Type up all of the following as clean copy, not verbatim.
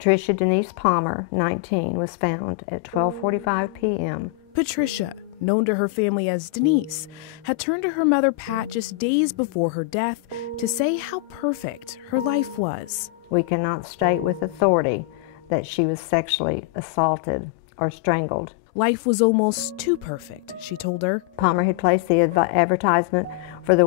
Patricia Denise Palmer, 19, was found at 12:45 p.m. Patricia, known to her family as Denise, had turned to her mother Pat just days before her death to say how perfect her life was. We cannot state with authority that she was sexually assaulted or strangled. Life was almost too perfect, she told her. Palmer had placed the advertisement for the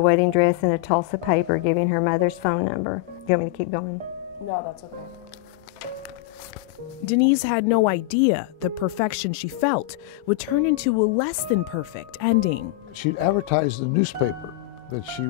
wedding dress in a Tulsa paper, giving her mother's phone number. Do you want me to keep going? No, that's okay. Denise had no idea the perfection she felt would turn into a less than perfect ending. She'd advertised in the newspaper that she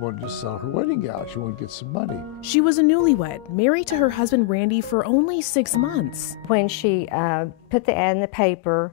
wanted to sell her wedding gown. She wanted to get some money. She was a newlywed, married to her husband Randy for only 6 months. When she put the ad in the paper,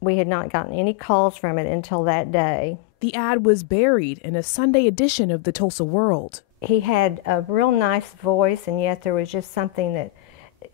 we had not gotten any calls from it until that day. The ad was buried in a Sunday edition of the Tulsa World. He had a real nice voice, and yet there was just something that,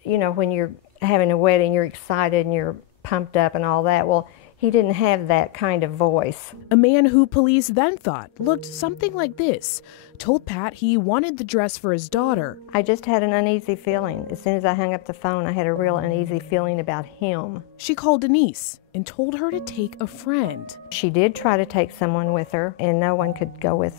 you know, when you're having a wedding, you're excited and you're pumped up and all that. Well, he didn't have that kind of voice. A man who police then thought looked something like this told Pat he wanted the dress for his daughter. I just had an uneasy feeling. As soon as I hung up the phone, I had a real uneasy feeling about him. She called Denise and told her to take a friend. She did try to take someone with her, and no one could go with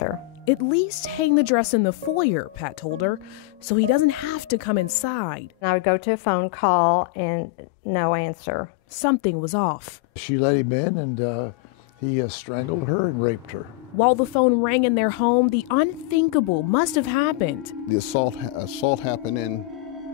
her. At least hang the dress in the foyer, Pat told her, so he doesn't have to come inside. I would go to a phone call and no answer. Something was off. She let him in, and he strangled her and raped her. While the phone rang in their home, the unthinkable must have happened. The assault happened in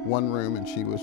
one room, and she was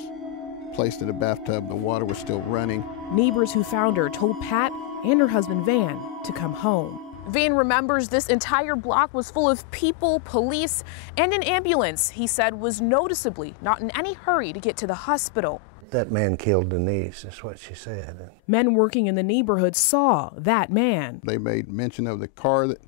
placed in a bathtub. The water was still running. Neighbors who found her told Pat and her husband Van to come home. Van remembers this entire block was full of people, police, and an ambulance he said was noticeably not in any hurry to get to the hospital. That man killed Denise, is what she said. Men working in the neighborhood saw that man. They made mention of the car that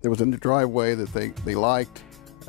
there was in the driveway that they liked.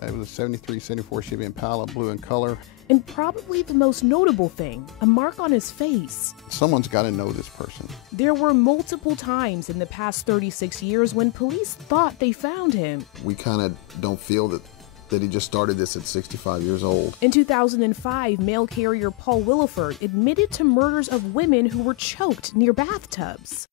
It was a 73, 74 Chevy Impala, blue in color. And probably the most notable thing, a mark on his face. Someone's got to know this person. There were multiple times in the past 36 years when police thought they found him. We kind of don't feel that he just started this at 65 years old. In 2005, mail carrier Paul Williford admitted to murders of women who were choked near bathtubs.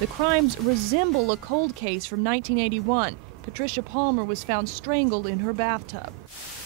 The crimes resemble a cold case from 1981. Patricia Palmer was found strangled in her bathtub.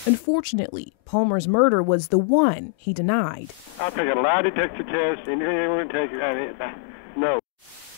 Unfortunately, Palmer's murder was the one he denied. I'll take a lie detector test, anything you want to take, no.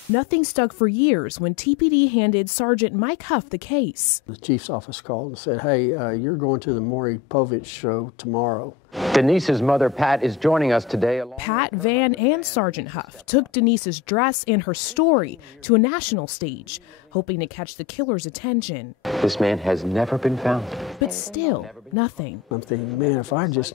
Nothing stuck for years when TPD handed Sergeant Mike Huff the case. The chief's office called and said, hey, you're going to the Maury Povich show tomorrow. Denise's mother, Pat, is joining us today. Pat, Van, and Sergeant Huff took Denise's dress and her story to a national stage, hoping to catch the killer's attention. This man has never been found. But still, nothing. I'm thinking, man, if I just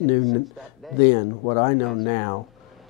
knew then what I know now,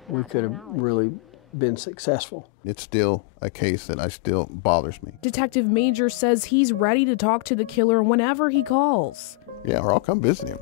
we could have really been successful. It's still a case that still bothers me. Detective Major says he's ready to talk to the killer whenever he calls. Yeah, or I'll come visit him,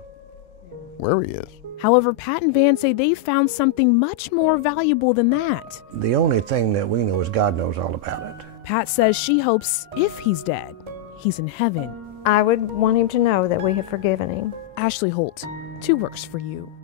wherever he is. However, Pat and Van say they found something much more valuable than that. The only thing that we know is God knows all about it. Pat says she hopes if he's dead, he's in heaven. I would want him to know that we have forgiven him. Ashley Holt, 2 Works for You.